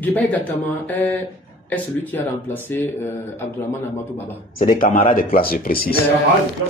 Guibaï Gattama est celui qui a remplacé Abdourahmane Amadou Baba. C'est des camarades de classe, je précise.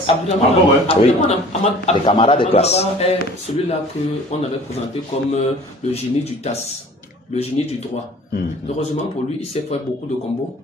Abdourahmane des camarades de classe. Baba est celui-là qu'on avait présenté comme le génie du TAS, le génie du droit. Heureusement pour lui, il s'est fait beaucoup de combos.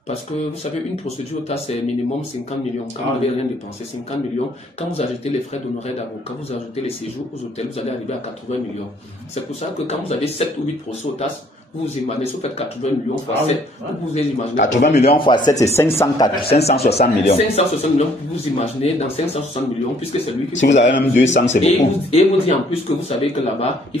Parce que vous savez, une procédure au TAS, c'est minimum 50 millions. Quand vous n'avez rien dépensé, 50 millions. Quand vous ajoutez les frais d'honoraires d'avocat, vous ajoutez les séjours aux hôtels, vous allez arriver à 80 millions. C'est pour ça que quand vous avez 7 ou 8 procès au TAS, vous imaginez, si vous faites 80 millions fois 7, vous pouvez imaginer. 80 millions fois 7, c'est 560 millions. 560 millions, vous imaginez, dans 560 millions, puisque c'est lui qui... Si vous avez même 200, c'est beaucoup. Et vous dit en plus que vous savez que là-bas, il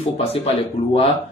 faut passer par les couloirs.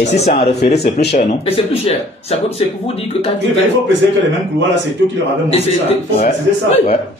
Et si c'est en référé, c'est plus cher, non? Et c'est plus cher. C'est pour vous dire que quand il faut préciser que les mêmes couloirs là, c'est eux qui leur avaient montré ça. Il faut préciser ça.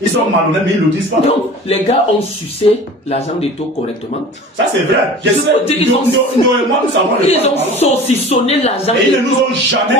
Ils sont malhonnêtes, mais ils ne le disent pas. Donc, les gars ont sucé l'argent des taux correctement. Ça, c'est vrai. Ils ont saucissonné l'argent des taux correctement. Et ils ne nous ont jamais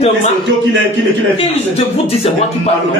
dit que c'est eux qui les Je vous dis, c'est moi qui parle.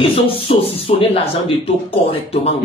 Ils ont saucissonné l'argent des taux correctement.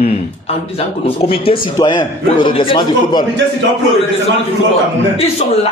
En disant que le comité citoyen pour le redressement du football. Le comité citoyen pour le redressement du football camerounais. Ils sont là.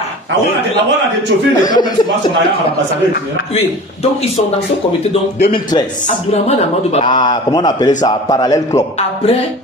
Oui, donc ils sont dans ce comité. Donc 2013. Abdourahmane Amadou Baba. Ah, comment on appelait ça? Parallèle club. Après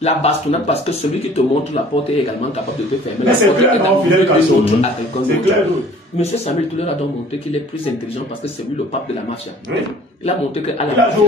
la bastonnade, parce que celui qui te montre la porte est également capable de te fermer la porte. C'est clair. Monsieur Samuel Touleur a donc montré qu'il est plus intelligent parce que c'est lui le pape de la mafia. Il a montré qu'à la mafia,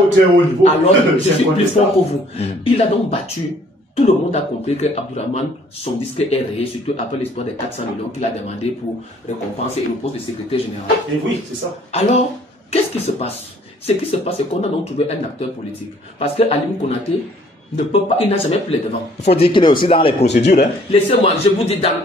alors je suis plus fort que vous. Il a donc battu. Tout le monde a compris que Abdourahmane, son disque est rayé, surtout après l'histoire des 400 millions qu'il a demandé pour récompenser le poste de secrétaire général. Et oui, c'est ça. Alors, qu'est-ce qui se passe? Ce qui se passe, c'est qu'on a donc trouvé un acteur politique. Parce que Alim Konaté ne peut pas, il n'a jamais pris les devants. Il faut dire qu'il est aussi dans les procédures. Hein. Laissez-moi, je vous dis, dans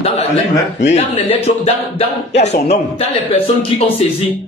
les lettres, il y a son nom. Dans les personnes qui ont saisi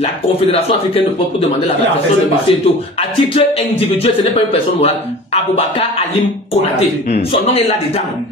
la Confédération africaine de peuple pour demander la répression de M. Eto'o. À titre individuel, ce n'est pas une personne morale. Aboubakar Alim Konaté. Son nom est là-dedans.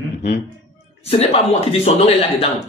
Ce n'est pas moi qui dis son nom est là-dedans.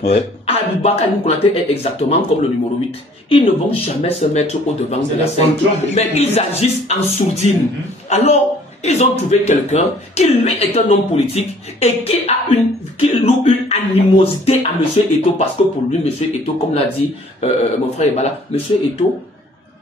Aboubakar Alim Konaté est exactement comme le numéro 8. Ils ne vont jamais se mettre au devant de la scène. Mais ils agissent en sourdine. Alors, ils ont trouvé quelqu'un qui lui est un homme politique et qui loue une animosité à M. Eto'o parce que pour lui, M. Eto'o, comme l'a dit mon frère Ebala, M. Eto'o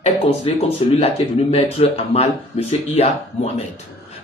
est considéré comme celui-là qui est venu mettre à mal M. Iya Mohamed.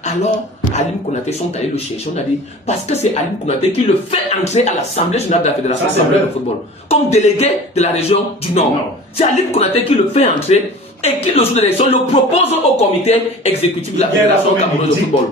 Alors, Alim Konaté sont allés le chercher, on a dit, parce que c'est Alim Konaté qui le fait entrer à l'Assemblée générale de la Fédération de football, comme délégué de la région du Nord. C'est Alim Konaté qui le fait entrer et qui, le jour de l'élection, le propose au comité exécutif de la Fédération camerounaise de football.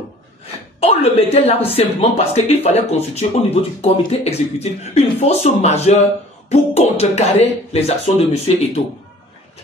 On le mettait là simplement parce qu'il fallait constituer au niveau du comité exécutif une force majeure pour contrecarrer les actions de M. Eto'o.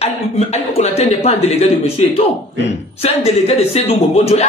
Alim Konaté n'est pas un délégué de M. Eto'o. C'est un délégué de Sédou Mbombo Djoya.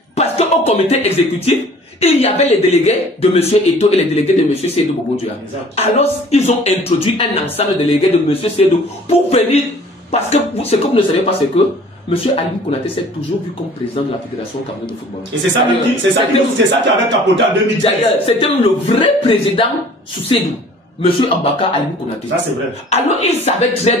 Parce qu'au comité exécutif, il y avait les délégués de M. Eto'o et les délégués de M. Sédou Mbombo Djoya. Alors, ils ont introduit un ensemble de délégués de M. Sédou pour venir. Parce que ce que vous ne savez pas, c'est que M. Alim Konaté s'est toujours vu comme président de la Fédération camerounaise de football. Et c'est ça qui avait capoté en 2013. C'était le vrai président sous Sédou, M. Aboubakar Alim Konaté. Ça, c'est vrai. Alors, il savait très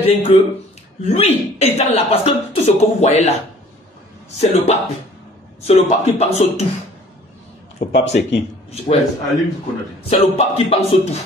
bien que lui étant là, parce que tout ce que vous voyez là, c'est le pape. C'est le pape qui pense au tout. Le pape, c'est qui? Alim Konaté. C'est le pape qui pense au tout.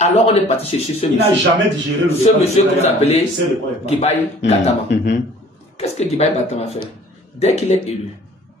Alors on est parti chercher ce monsieur. Il n'a jamais digéré le ce monsieur que vous appelez Guibaï Gattama. Qu'est-ce que Guibaï Gattama fait? Dès qu'il est élu,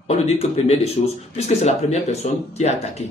on lui dit que première des choses, puisque c'est la première personne qui a attaqué,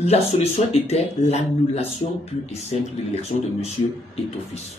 la solution était l'annulation pure et simple de l'élection de monsieur Eto'o-Fils.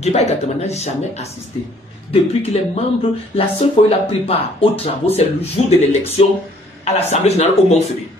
Guibaï Gattama n'a jamais assisté. Depuis qu'il est membre, la seule fois où il a pris part aux travaux, c'est le jour de l'élection à l'Assemblée générale au Mont-Fébé.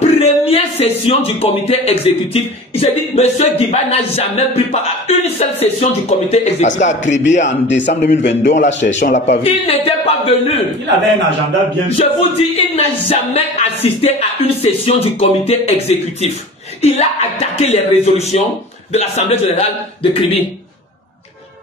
Première session du comité exécutif. J'ai dit, monsieur Guibaï n'a jamais pris part à une seule session du comité exécutif. Parce qu'à Kribi, en décembre 2022, on l'a cherché, on ne l'a pas vu. Il n'était pas venu. Il avait un agenda bien. Je vous dis, il n'a jamais assisté à une session du comité exécutif. Il a attaqué les résolutions de l'Assemblée générale de Kribi.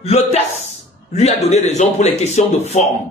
L'hôtesse lui a donné raison pour les questions de forme.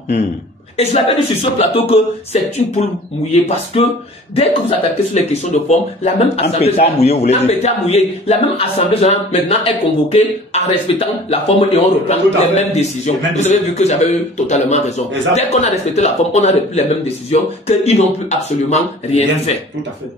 Et je l'avais dit sur ce plateau que c'est une poule mouillée parce que dès que vous attaquez sur les questions de forme, la même assemblée mouillé, la même assemblée générale maintenant est convoquée en respectant la forme et on reprend les mêmes décisions. Vous avez vu que j'avais eu totalement raison. Dès qu'on a respecté la forme, on a repris les mêmes décisions qu'ils n'ont plus absolument rien fait. Tout à fait.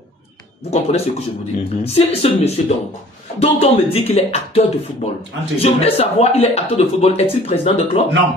Vous comprenez ce que je vous dis? Si ce monsieur donc dont on me dit qu'il est acteur de football. Je voudrais savoir, il est acteur de football, est-il président de club? Non.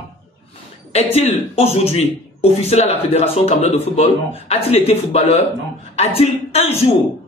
Est-il aujourd'hui officiel à la Fédération camerounaise de football? Non. A-t-il été footballeur? Non. A-t-il un jour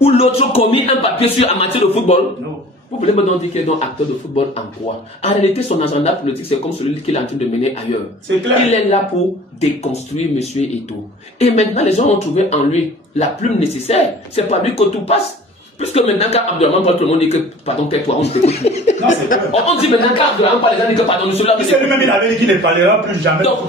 où l'autre commis un papier sur un matière de football? Non. Vous voulez me dire qu'il est donc acteur de football en quoi? En réalité, son agenda politique, c'est comme celui qu'il est en train de mener ailleurs. C'est clair. Il est là pour déconstruire M. Eto'o. Et maintenant, les gens ont trouvé en lui la plume nécessaire. C'est pas lui que tout passe. Puisque maintenant, quand Abdourahmane parle, tout le monde dit que, pardon, tais-toi, on ne t'écoute plus. Non, c'est clair. On dit maintenant, quand Abdourahmane parle, les gens disent que, pardon, celui-là. C'est lui-même, il avait dit qu'il ne parlera plus jamais. Donc,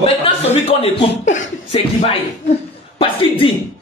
maintenant, celui qu'on écoute, c'est Divaye. Parce qu'il dit,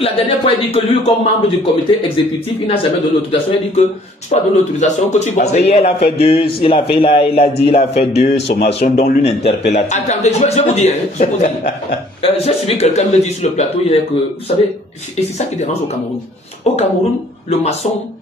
la dernière fois, il dit que lui, comme membre du comité exécutif, il n'a jamais donné l'autorisation. Il dit que tu peux donner l'autorisation, que tu vas. Parce qu'hier, il a fait deux, il a fait deux sommations, dont l'une interpellative. Attendez, je vais vous dire. J'ai suivi quelqu'un me dire sur le plateau hier que, vous savez, et c'est ça qui dérange au Cameroun. Au Cameroun, le maçon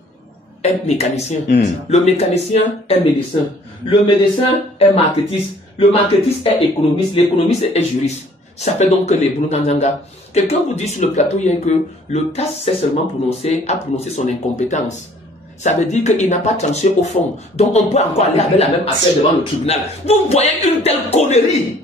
est mécanicien. Le mécanicien est médecin. Le médecin est marketiste. Le marketiste est économiste. L'économiste est juriste. Ça fait donc que les Boulou-Kanzanga. Quelqu'un vous dit sur le plateau hier que le TAS sait seulement prononcer son incompétence. Ça veut dire qu'il n'a pas tranché au fond. Donc on peut encore aller avec la même affaire devant le tribunal. Vous voyez une telle connerie.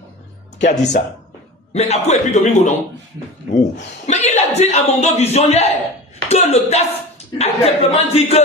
Qui a dit ça? Mais après, et puis Domingo, non? Ouf. Mais il a dit à Mondo Vision hier que le TAS a simplement dit que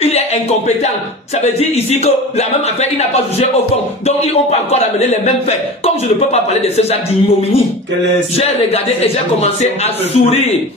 il est incompétent. Ça veut dire ici que la même affaire, il n'a pas jugé au fond. Donc, ils n'ont pas encore amené les mêmes faits. Comme je ne peux pas parler de ce genre d'ignominie, j'ai regardé et j'ai commencé à sourire.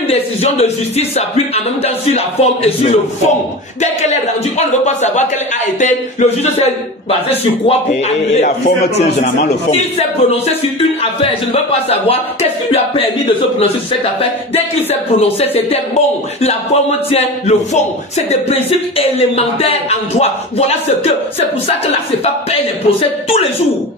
Une décision de justice s'appuie en même temps sur la forme et sur le fond. Dès qu'elle est rendue, on ne veut pas savoir quelle a été. Le juge s'est basé sur quoi pour annuler. Et la forme tient généralement le fond. Il s'est prononcé sur une affaire. Je ne veux pas savoir qu'est-ce qui lui a permis de se prononcer sur cette affaire. Dès qu'il s'est prononcé, c'était bon. La forme tient le fond. C'est des principes élémentaires en droit. Voilà ce que. C'est pour ça que la CFA paye les procès tous les jours.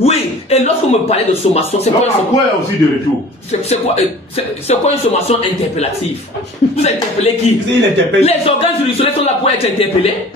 Oui, et lorsque vous me parlez de sommation, c'est quoi une sommation aussi de retour? C'est quoi une sommation interpellative? Vous interpellez qui? Les organes juridictionnels sont là pour être interpellés.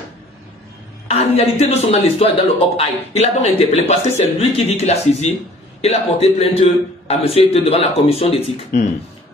En réalité, nous sommes dans l'histoire, dans le Hop-Eye. Il a donc interpellé parce que c'est lui qui dit qu'il a saisi. Il a porté plainte à M. Eto'o devant la commission d'éthique.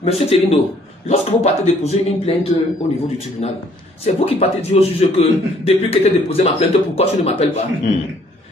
Monsieur Telindo, lorsque vous partez déposer une plainte au niveau du tribunal, c'est vous qui partez dire au juge que depuis que tu as déposé ma plainte, pourquoi tu ne m'appelles pas?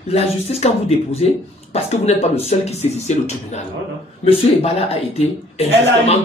La justice, quand vous déposez, parce que vous n'êtes pas le seul qui saisissait le tribunal. Monsieur Ebala a été injustement...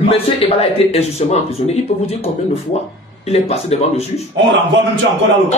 Monsieur Ebala a été injustement emprisonné. Il peut vous dire combien de fois il est passé devant le juge. On l'envoie même, tu es encore dans le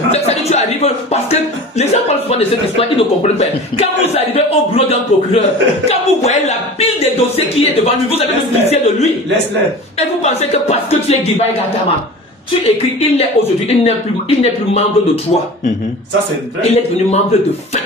C'est-à-dire que tu arrives, parce que les gens parlent souvent de cette histoire, ils ne comprennent pas. Quand vous arrivez au bureau d'un procureur, quand vous voyez la pile des dossiers qui est devant lui, vous avez le pitié de lui. Laisse-le. Et vous pensez que parce que tu es Guibaï Gatama, tu écris, il est aujourd'hui, il n'est plus membre de droit. Ça, c'est vrai. Il est devenu membre de fait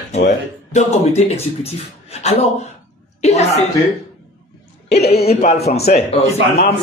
d'un comité exécutif. Alors, il parle français.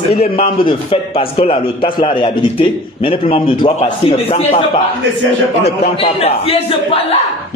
Il est membre de fait parce que le TAS l'a réhabilité, mais il n'est plus membre de droit parce qu'il ne prend pas part. Il ne siège pas. Il ne siège pas là.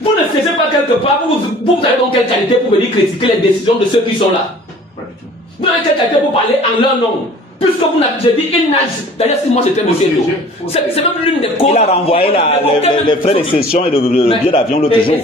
Vous ne siégez pas quelque part. Vous avez donc quelle qualité pour venir critiquer les décisions de ceux qui sont là? Pas du tout. Vous avez quelle qualité pour parler en leur nom? Puisque vous n'avez, j'ai dit, il nage. D'ailleurs, si moi j'étais monsieur Eto'o, c'est même l'une des causes. Il a renvoyé les frais d'excession et le billet d'avion l'autre jour.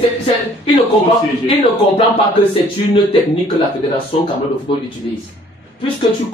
Il ne comprend pas que c'est une technique que la Fédération camerounaise de football utilise. Puisque tu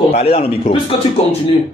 continues,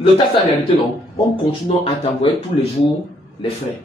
le TAS en réalité, non. On continue à t'envoyer tous les jours les frais.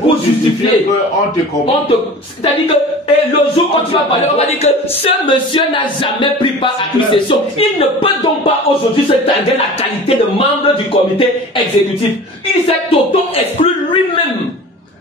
Pour justifier. On te comprend. C'est-à-dire que et le jour quand tu vas parler, on va dire que ce monsieur n'a jamais pris part à une session. Il ne peut donc pas aujourd'hui se targuer la qualité de membre du comité exécutif. Il s'est auto-exclu lui-même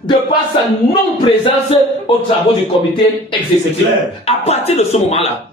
de par sa non-présence aux travaux du comité exécutif. À partir de ce moment-là,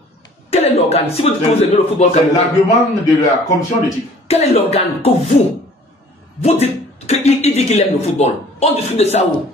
quel est l'organe? Si vous dites que vous aimez le football, c'est l'argument de la commission d'éthique. Quel est l'organe que vous dites qu'il dit qu'il aime le football? On discute de ça où?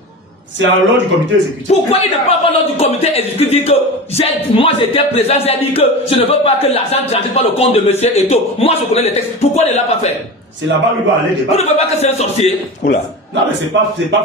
C'est à l'ordre du comité exécutif. Pourquoi il ne parle pas lors du comité exécutif que moi j'étais présent, j'ai dit que je ne veux pas que l'argent transite par le compte de M. Eto'o. Moi je connais les textes. Pourquoi il ne l'a pas fait? C'est là-bas où il doit aller débattre. Vous ne pouvez pas que c'est un sorcier. Oula. Non, mais c'est pas. C'est moi,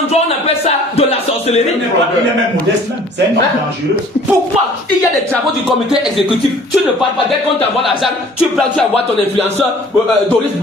André, on appelle ça de la sorcellerie. Il est même modeste, même. C'est un homme dangereux. Pourquoi il y a des travaux du comité exécutif? Tu ne parles pas. Dès qu'on t'envoie l'argent, tu envoies ton influenceur, Doris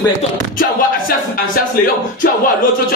Breton. Tu envoies à Charles Léon. Tu envoies à l'autre,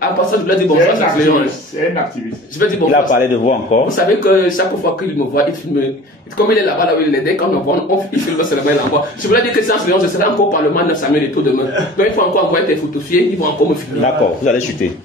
À part ça, je voulais dire bonjour à Charles Léon. C'est un activiste. Je vais dire bonjour. Il a parlé de vous encore. Vous savez que chaque fois qu'il me voit, il filme. Comme il est là-bas, là où il est, dès qu'on me voit, il filme seulement, il envoie. Je voulais dire que Charles Léon, je serai encore au Parlement 9 Samuel et tout demain. Donc il faut encore envoyer tes photofiés, ils vont encore me filmer. D'accord, vous allez chuter.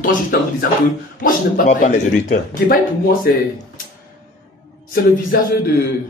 Donc juste en vous disant que moi je n'aime pas. On va prendre les auditeurs. Kébaye pour moi c'est le visage de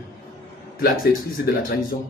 la traîtrise et de la trahison.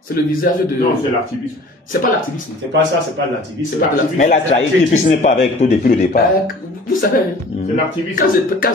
C'est le visage de. Non, c'est l'activisme. C'est pas l'activisme. C'est pas ça, c'est pas de l'activisme. Mais la trahison, ce n'est pas avec toi depuis le départ. Vous savez, c'est l'activisme. Quand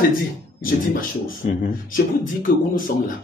je dis ma chose. Je vous dis que où nous sommes là.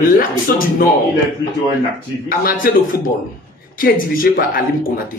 L'axe du Nord. Il est plutôt un activiste. En matière de football, qui est dirigé par Alim Konaté.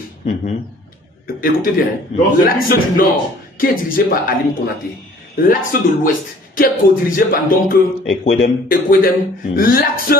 Écoutez bien. L'axe du Nord, qui est dirigé par Alim Konaté. L'axe de l'Ouest, qui est co-dirigé par Domke Ekwedem. L'axe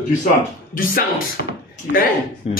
du centre. Qui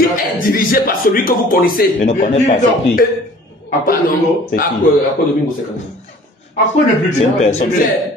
est dirigé par celui que vous connaissez. Je ne connais pas, c'est qui? Après Domingo, c'est comme ça. C'est une personne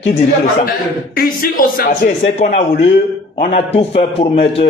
qui dirige le centre. Ici au centre. Parce que c'est qu'on a voulu, on a tout fait pour mettre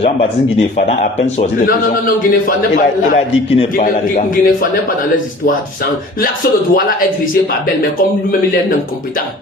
Jean-Baptiste Guinéfadan à peine sorti de prison. Non, Guinéfadan n'est pas là. Il a dit qu'il n'est pas là dedans. Guinéfadan n'est pas dans les histoires du centre. L'axe de Douala est dirigé par Belle, mais comme lui-même il est incompétent.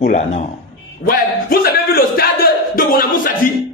Oula, non. Ouais, vous avez vu le stade de Bonamou Sadi?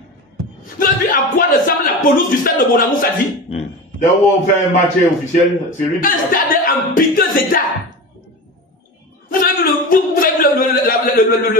Vous avez vu à quoi ressemble la pelouse du stade de Bonamou Sadi? Là où on fait un match officiel, c'est lui. Un stade en piteux état. Vous avez vu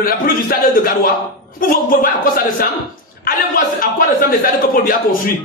la pelouse du stade de Garoua? Vous voyez à quoi ça ressemble? Allez voir à quoi ressemble les stades que Paul Biya a construit.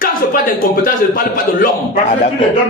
Quand je parle d'incompétence, je ne parle pas de l'homme.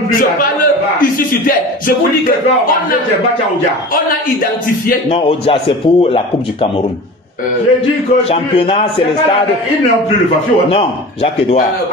Je parle ici sur terre. Je vous dis que on a identifié. Non, Odja, c'est pour la Coupe du Cameroun. J'ai dit que championnat, c'est le stade. Ils n'ont plus le Fafio. Hein. Non, Jacques-Edouard.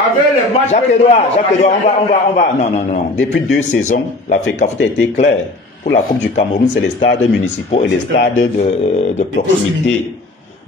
Jacques-Edouard, on va. Non. Depuis 2 saisons, la FECAFOOT a été claire. Pour la Coupe du Cameroun, c'est les stades municipaux et les stades de proximité.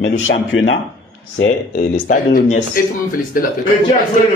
Mais le championnat, c'est les stades de l'Oniès. Et il faut me féliciter la FECAFOOT.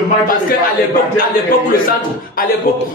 Parce qu'à l'époque où le centre, à l'époque.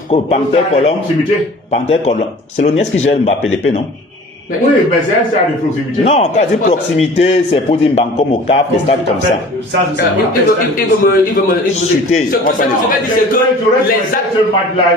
Panthère Colomb. C'est l'Oniès qui gère Mbappé l'épée, non? Oui, mais c'est un stade de proximité. Non, quand tu dis proximité, c'est pour dire comme au Cap, des stades comme ça. Il veut me chuter. Ce que je vais dire, c'est que les actes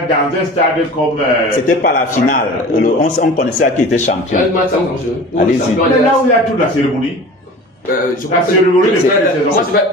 dans un stade comme. C'était pas la finale. On connaissait à qui était champion. Allez-y. Mais là où il y a toute la cérémonie. Je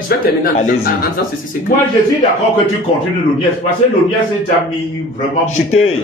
vais terminer en disant ceci. Moi, je suis d'accord que tu continues l'Oniès, parce que l'Oniès t'a mis vraiment. Chuter.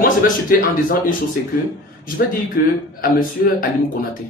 Moi, je vais chuter en disant une chose, c'est que je vais dire que à monsieur Alim Konaté.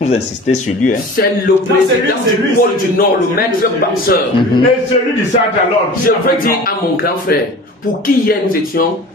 Vous insistez sur lui, hein? C'est le président du pôle du Nord, le maître penseur. Mais celui du centre alors. Je veux dire à mon grand frère, pour qui hier nous étions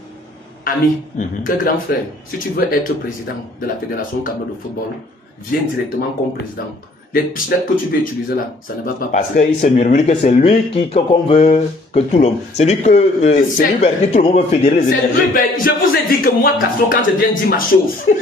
amis, que grand frère, si tu veux être président de la Fédération Cameroun de football, viens directement comme président. Les pichenettes que tu peux utiliser là, ça ne va pas passer. Parce qu'il se murmure que c'est lui qu'on veut que tout le monde. C'est lui que c'est lui vers qui tout le monde veut fédérer les énergies. Je vous ai dit que moi, Castro, quand je viens dire ma chose, le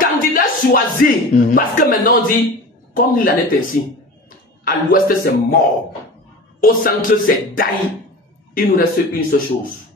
candidat choisi, parce que maintenant on dit, comme il en est ainsi, à l'ouest c'est mort, au centre c'est Daï, il nous reste une seule chose.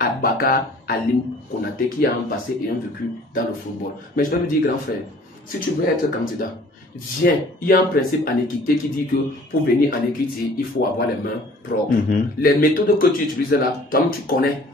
Abaka Alim Konaté qui a un passé et un vécu dans le football. Mais je vais lui dire, grand frère, si tu veux être candidat, viens. Il y a un principe en équité qui dit que pour venir en équité, il faut avoir les mains propres. Les méthodes que tu utilises là, comme tu connais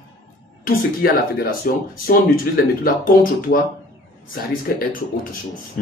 tout ce qu'il y a à la fédération, si on utilise les méthodes là contre toi, ça risque d'être autre chose.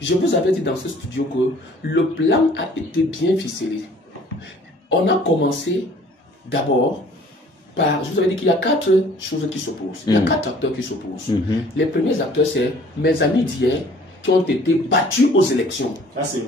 Je vous avais dit dans ce studio que le plan a été bien ficelé. On a commencé d'abord par, je vous avais dit qu'il y a 4 choses qui s'opposent. Il y a 4 acteurs qui s'opposent. Les premiers acteurs, c'est mes amis d'hier qui ont été battus aux élections.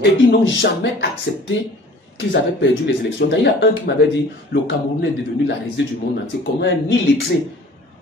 Et ils n'ont jamais accepté qu'ils avaient perdu les élections. D'ailleurs, il y a un qui m'avait dit, le Cameroun est devenu la risée du monde entier. Comment un illettré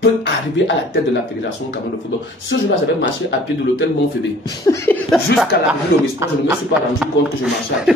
peut arriver à la tête de la Fédération Cameroun de football? Ce jour-là, j'avais marché à pied de l'hôtel Montfébé. Jusqu'à l'arrivée de l'Obispo, je ne me suis pas rendu compte que je marchais à pied.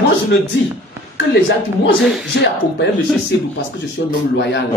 Moi, je le dis. Que les gens, moi j'ai accompagné M. Sédou parce que je suis un homme loyal.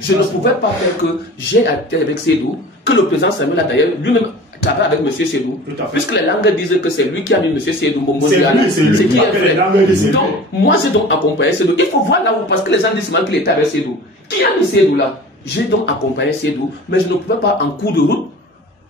Je ne pouvais pas faire que j'ai été avec Sédou, que le président Samuel a d'ailleurs lui-même travaille avec M. Sédou. Puisque les langues disent que c'est lui qui a mis M. Sédou Mbongo c'est lui qui est vrai. Donc, moi, j'ai donc accompagné Sédou. Il faut voir là où, parce que les gens disent qu'il était avec Sédou. Qui a mis Sédou là? J'ai donc accompagné Sédou, mais je ne pouvais pas, en cours de route,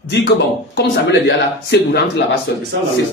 dire que bon, comme ça me l'a dit là, Sédou rentre là-bas seul.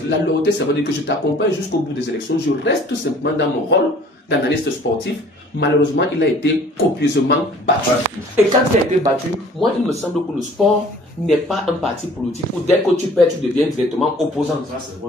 La loyauté, ça veut dire que je t'accompagne jusqu'au bout des élections. Je reste simplement dans mon rôle d'analyste sportif. Malheureusement, il a été copieusement battu. Et quand il a été battu, moi, il me semble que le sport n'est pas un parti politique où dès que tu perds, tu deviens directement opposant.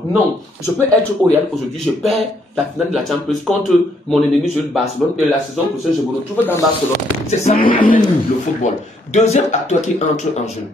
Non, je peux être au Real aujourd'hui, je perds la finale de la Champions contre mon ennemi sur le Barcelone et la saison prochaine, je me retrouve dans Barcelone. C'est ça qu'on appelle le football. Deuxième acteur qui entre en jeu,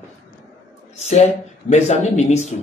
c'est mes amis ministres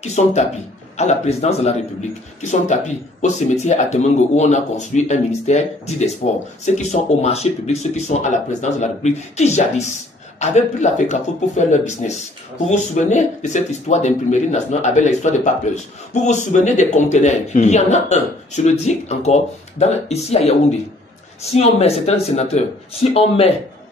qui sont tapis à la présidence de la République, qui sont tapis au cimetière à Temengo où on a construit un ministère dit des sports, ceux qui sont au marché public, ceux qui sont à la présidence de la République, qui jadis avaient pris la FECAFO pour faire leur business. Vous vous souvenez de cette histoire d'imprimerie nationale avec l'histoire des papeuses? Vous vous souvenez des conteneurs? Il y en a un, je le dis encore, ici à Yaoundé. Si on met, c'est un sénateur, s'il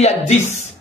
y a 10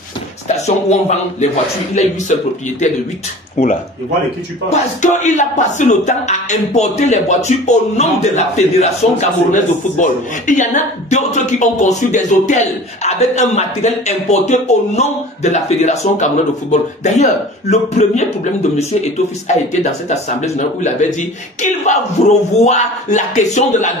stations où on vend les voitures, il a 8 seuls propriétaires de 8. Oula. Et voilà qui tu parles. Parce qu'il a passé le temps à importer les voitures au nom de la Fédération camerounaise de football. Il y en a d'autres qui ont conçu des hôtels avec un matériel importé au nom de la Fédération camerounaise de football. D'ailleurs, le premier problème de M. Eto'o-Fils a été dans cette assemblée générale où il avait dit qu'il va revoir la question de la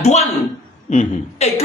douane. Et que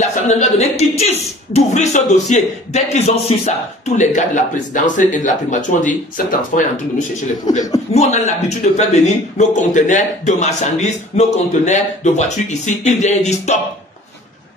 l'Assemblée nous a donné quitus d'ouvrir ce dossier. Dès qu'ils ont su ça, tous les gars de la présidence et de la primature ont dit cet enfant est en train de nous chercher les problèmes. Nous, on a l'habitude de faire venir nos conteneurs de marchandises, nos conteneurs de voitures ici. Il vient et dit stop.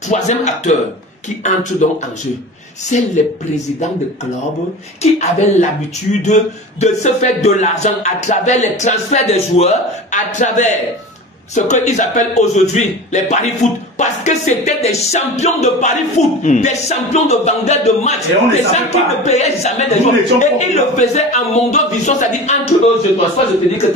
Troisième acteur qui entre donc en jeu, c'est les présidents de clubs qui avaient l'habitude de se faire de l'argent à travers les transferts des joueurs, à travers ce qu'ils appellent aujourd'hui les paris foot, parce que c'était des champions de paris foot, des champions de vendeurs de matchs, des gens qui ne payaient jamais des joueurs. Et ils le faisaient en mondo vision, c'est-à-dire entre eux, soit je te dis que tu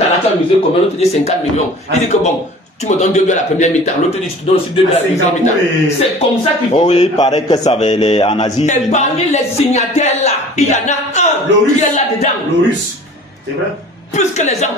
as amusé combien, l'autre te dit 50 millions. Il dit que bon, tu me donnes 2 buts à la première mi-temps, l'autre te dit tu donnes aussi 2 buts à la deuxième mi-temps. C'est comme ça qu'il faut. Oh oui, il paraît que ça avait les en Asie. Et parmi les signataires là, il y en a un qui est là-dedans. Le russe, c'est vrai. Puisque les gens.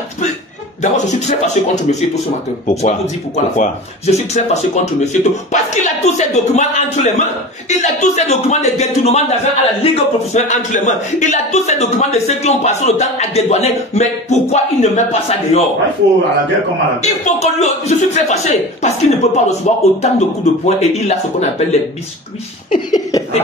D'abord, je suis très fâché contre M. Eto'o ce matin. Pourquoi? Je vais vous dire pourquoi. Je suis très fâché contre M. Eto'o. Parce qu'il a tous ces documents entre les mains. Il a tous ces documents de détournement d'argent à la Ligue professionnelle entre les mains. Il a tous ces documents de ceux qui ont passé le temps à dédouaner. Mais pourquoi il ne met pas ça dehors? Il faut à la guerre comme à la guerre. Il faut que lui. Je suis très fâché. Parce qu'il ne peut pas recevoir autant de coups de poing et il a ce qu'on appelle les biscuits. Et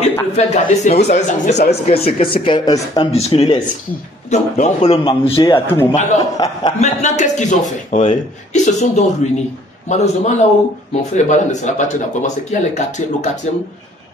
il préfère garder ses. Mais vous savez ce qu'un biscuit il est. Donc on peut le manger à tout moment. Alors, maintenant, qu'est-ce qu'ils ont fait? Oui. Ils se sont donc réunis. Malheureusement, là où mon frère Bala ne sera pas très d'accord, c'est qu'il y a le quatrième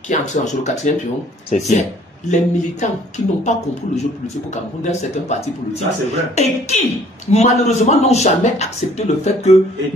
qui est entré en jeu, le quatrième pion. C'est les militants qui n'ont pas compris le jeu politique au Cameroun d'un certain parti politique. Et qui, malheureusement, n'ont jamais accepté le fait que M.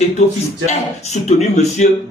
Eto'o-Fils ait soutenu M.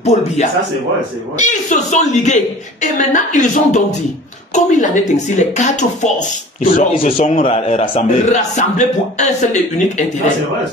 Paul Biya. Ça, c'est vrai, c'est vrai. Ils se sont ligués. Et maintenant, ils ont donc dit, comme il en est ainsi, les 4 forces ils se sont rassemblés pour un seul et unique intérêt,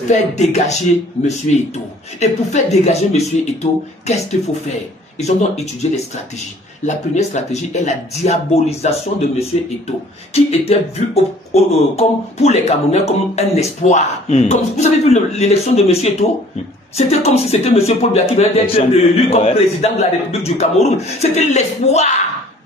faire dégager M. Eto'o. Et pour faire dégager M. Eto'o, qu'est-ce qu'il faut faire? Ils ont donc étudié les stratégies. La première stratégie est la diabolisation de M. Eto'o, qui était vu comme pour les Camerounais comme un espoir. Comme, vous avez vu l'élection de M. Eto'o? C'était comme si c'était M. Paul Biya qui venait d'être élu comme président de la République du Cameroun. C'était l'espoir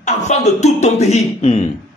enfant de tout ton pays.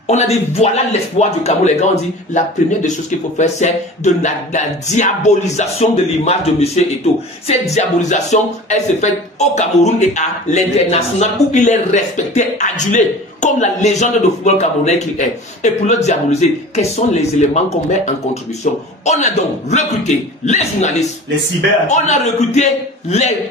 On a dit voilà l'espoir du Cameroun. Les gars ont dit la première des choses qu'il faut faire, c'est de la diabolisation de l'image de M. Eto'o. Cette diabolisation, elle se fait au Cameroun et à l'international où il est respecté, adulé, comme la légende de football camerounais qu'il est. Et pour le diaboliser, quels sont les éléments qu'on met en contribution? On a donc recruté les journalistes, les cyber, on a recruté les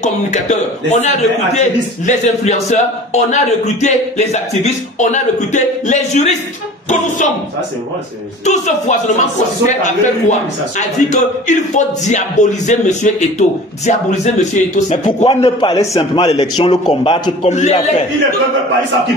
communicateurs, on a recruté les influenceurs, on a recruté les activistes, on a recruté les juristes que nous sommes. Ça, c'est vrai, tout ce foisonnement consistait à faire quoi? A dit qu'il faut diaboliser M. Eto'o. Diaboliser M. Eto'o. Mais pourquoi ne pas aller simplement à l'élection, le combattre comme il a fait?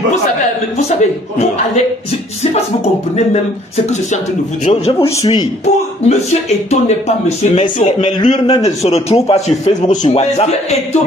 Vous savez, vous savez, pour aller, je ne sais pas si vous comprenez même ce que je suis en train de vous dire. Je vous suis. Pour Monsieur Eto'o n'est pas Monsieur Eto'o. Mais l'urne ne se retrouve pas sur Facebook ou sur WhatsApp.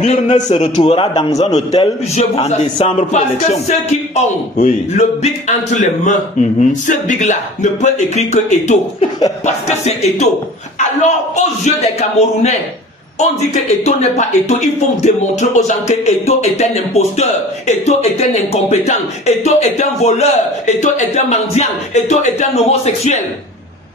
L'urne se retrouvera dans un hôtel en décembre pour l'élection. Parce que ceux qui ont le bic entre les mains, ce bic-là ne peut écrire que Eto'o. Parce que c'est Eto'o. Alors, aux yeux des Camerounais, on dit que Eto'o n'est pas Eto'o. Il faut démontrer aux gens que Eto'o est un imposteur, Eto'o est un incompétent, Eto'o est un voleur, Eto'o est un mendiant, Eto'o est un homosexuel.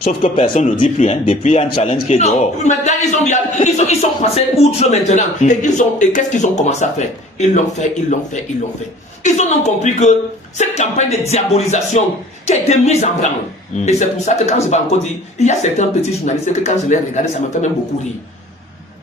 Sauf que personne ne dit plus, hein, depuis un challenge qui est dehors. Maintenant, ils sont passés outre maintenant. Et qu'est-ce qu'ils ont commencé à faire? Ils l'ont fait. Ils ont donc compris que cette campagne de diabolisation qui a été mise en branle. Et c'est pour ça que quand je vais encore dire, il y a certains petits journalistes que quand je les regarde, ça me fait même beaucoup rire.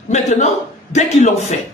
Maintenant, dès qu'ils l'ont fait,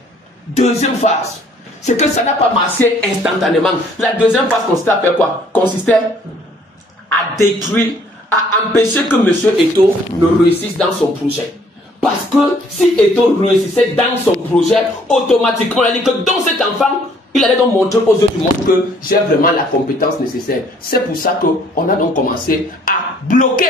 deuxième phase, c'est que ça n'a pas marché instantanément. La deuxième phase consistait à faire quoi? Consistait à détruire, à empêcher que M. Eto'o ne réussisse dans son projet. Parce que si Eto'o réussissait dans son projet, automatiquement, on a dit que dans cet enfant, il allait donc montrer aux yeux du monde que j'ai vraiment la compétence nécessaire. C'est pour ça qu'on a donc commencé à bloquer,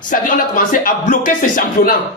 c'est-à-dire on a commencé à bloquer ces championnats.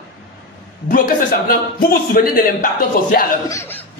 Bloquer ce championnat. Vous vous souvenez de l'impact social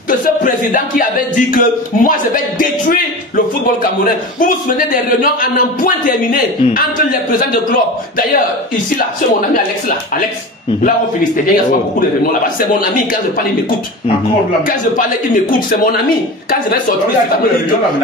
de ce président qui avait dit que moi je vais détruire le football camerounais. Vous vous souvenez des réunions en un point terminé entre les présidents de club. D'ailleurs, ici là, c'est mon ami Alex là. Alex, là on finit, c'était bien, il y a beaucoup de réunions là-bas. C'est mon ami, quand je parle, il m'écoute. Quand je parle, il m'écoute, c'est mon ami. Quand je vais sortir ici,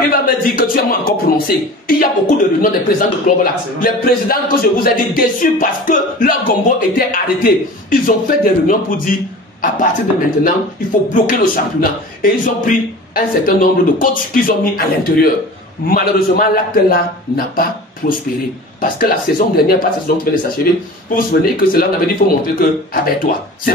il va me dire que tu as encore prononcé. Il y a beaucoup de réunions des présidents de club là. Les présidents que je vous ai dit déçus parce que leur combo était arrêté. Ils ont fait des réunions pour dire à partir de maintenant, il faut bloquer le championnat. Et ils ont pris un certain nombre de coachs qu'ils ont mis à l'intérieur. Malheureusement, l'acte-là n'a pas prospéré. Parce que la saison dernière, pas la saison qui vient de s'achever, vous vous souvenez que cela, on avait dit qu'il faut montrer que, avec toi, c'est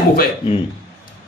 mauvais.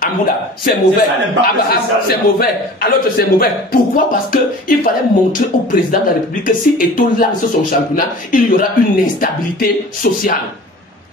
Amouda, c'est mauvais. Abraham, c'est mauvais. Alors que c'est mauvais. Pourquoi? Parce qu'il fallait montrer au président de la République que si Eto'o lance son championnat, il y aura une instabilité sociale.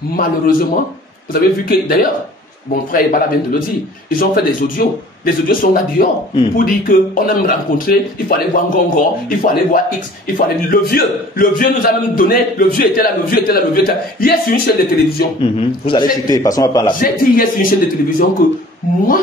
Malheureusement, vous avez vu que, d'ailleurs, mon frère Ibala vient de le dire, ils ont fait des audios. Les audios sont là dehors pour dire qu'on a même rencontré, il faut aller voir Ngongo, il faut aller voir X, il faut aller voir le vieux. Le vieux nous a même donné, le vieux était là, le vieux était là, le vieux était là. Hier sur une chaîne de télévision. Vous allez citer, passons par la. J'ai dit hier sur une chaîne de télévision que moi,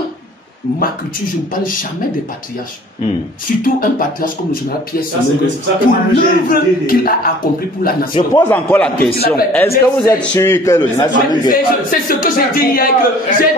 ma culture, je ne parle jamais des patriarches. Surtout un patriarche comme le général Pierre Simon, pour l'œuvre qu'il a accompli pour la nation. Je pose encore la question. Est-ce que vous êtes sûr que le général c'est ce que j'ai dit hier, j'ai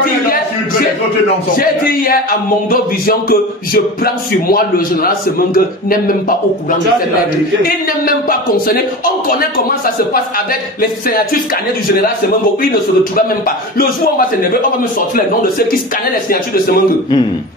dit hier à Mondo Vision que je prends sur moi le général Semengue n'est même pas au courant de cette lettre. Il n'est même pas concerné. On connaît comment ça se passe avec les signatures scannées du général Semengue. Il ne se retrouvera même pas. Le jour où on va s'énerver, on va me sortir les noms de ceux qui scannaient les signatures de Semengue.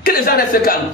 Que les gens restent calmes.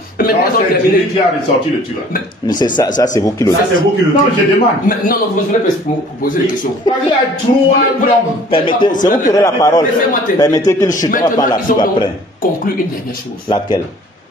C'est qui a ressorti le tueur. Mais c'est ça, c'est vous qui le dites. Ça, c'est vous qui le dites. Non, je demande. Non, vous venez pour poser des questions. Il y a trois blancs. Permettez, c'est vous qui aurez la parole. Permettez qu'il chute, on va prendre la pub après. Conclure une dernière chose. Laquelle?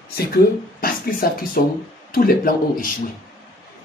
C'est que, parce qu'ils savent qu'ils sont, tous les plans ont échoué.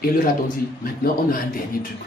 Et leur a donc dit, maintenant on a un dernier truc.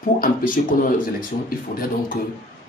Pour empêcher qu'on ait les élections, il faudrait donc que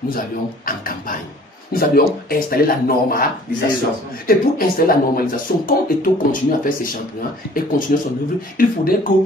nous allions en campagne. Nous allions installer la normalisation. Et pour installer la normalisation, comme Eto'o continue à faire ses championnats et continue son œuvre, il faudrait qu'on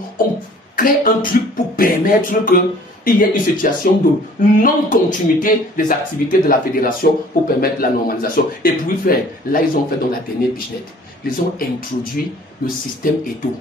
crée un truc pour permettre qu'il y ait une situation de non-continuité des activités de la fédération pour permettre la normalisation. Et pour y faire, là ils ont fait dans la dernière pichenette. Ils ont introduit le système Eto'o.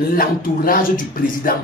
L'entourage du président.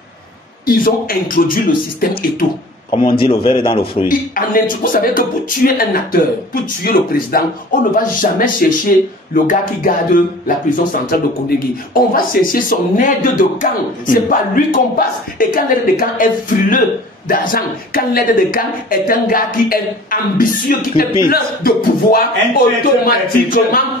Ils ont introduit le système Eto'o. Comme on dit, le verre est dans le fruit. Vous savez que pour tuer un acteur, pour tuer le président, on ne va jamais chercher le gars qui garde la prison centrale de Kondegui. On va chercher son aide de camp. C'est pas lui qu'on passe. Et quand l'aide de camp est frileux d'argent, quand l'aide de camp est un gars qui est ambitieux, qui est plein de pouvoir, automatiquement,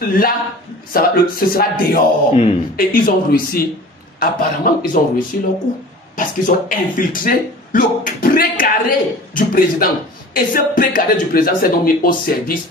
là, ce sera dehors. Et ils ont réussi. Apparemment, ils ont réussi leur coup. Parce qu'ils ont infiltré le précaré du président. Et ce précaré du président s'est donc mis au service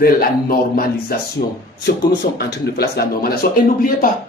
de la normalisation. Ce que nous sommes en train de faire, c'est la normalisation. Et n'oubliez pas,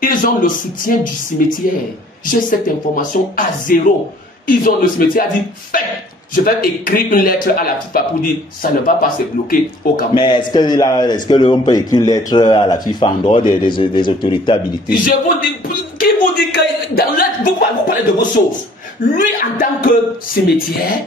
ils ont le soutien du cimetière. J'ai cette information à zéro. Ils ont le cimetière à dire, faites. je vais écrire une lettre à la FIFA pour dire ça ne va pas se bloquer au Cameroun. Mais est-ce que l'on peut écrire une lettre à la FIFA en dehors des autorités habilitées? Je vous dis, qui vous dit que dans vous parlez de vos choses. Lui, en tant que cimetière,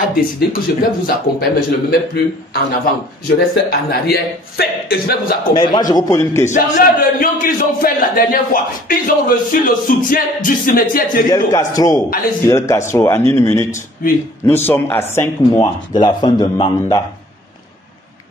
a décidé que je vais vous accompagner, mais je ne me mets plus en avant. Je reste en arrière, fait, et je vais vous accompagner. Mais moi, je vous pose une question. Dans la réunion qu'ils ont faite la dernière fois, ils ont reçu le soutien du cimetière Thierry. Fidel Castro, allez-y. En une minute. Oui. Nous sommes à 5 mois de la fin de mandat.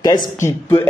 Qu'est-ce qui peut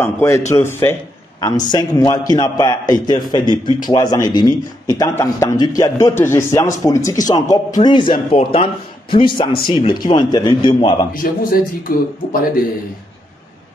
encore être fait en 5 mois qui n'a pas été fait depuis 3 ans et demi, étant entendu qu'il y a d'autres échéances politiques qui sont encore plus importantes, plus sensibles, qui vont intervenir 2 mois avant? Je vous ai dit que vous parlez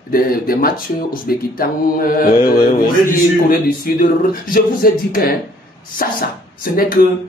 des matchs Ouzbékistan, Corée du Sud. Je vous ai dit que ça, ce n'est que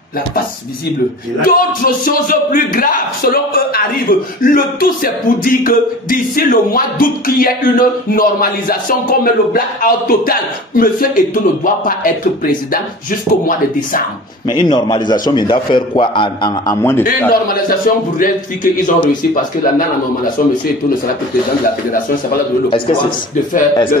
la face visible. D'autres choses plus graves, selon eux, arrivent. Le tout, c'est pour dire que d'ici le mois d'août, qu'il y ait une normalisation comme le blackout total. Monsieur Eto'o ne doit pas être président jusqu'au mois de décembre. Mais une normalisation, mais il doit faire quoi en moins de temps? Une normalisation voudrait dire qu'ils ont réussi parce que dans la normalisation, monsieur Eto'o ne sera que président de la fédération. Ça va leur donner le pouvoir de faire. Est-ce que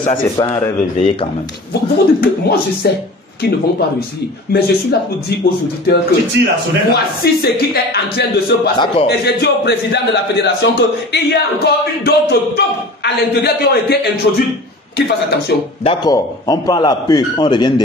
ça, c'est pas un rêve éveillé quand même? Vous dites que moi, je sais qu'ils ne vont pas réussir. Mais je suis là pour dire aux auditeurs que voici ce qui est en train de se passer. Et j'ai dit au président de la fédération qu'il y a encore d'autres topes à l'intérieur qui ont été introduits, qu'il fasse attention. D'accord, on prend la pub, on revient.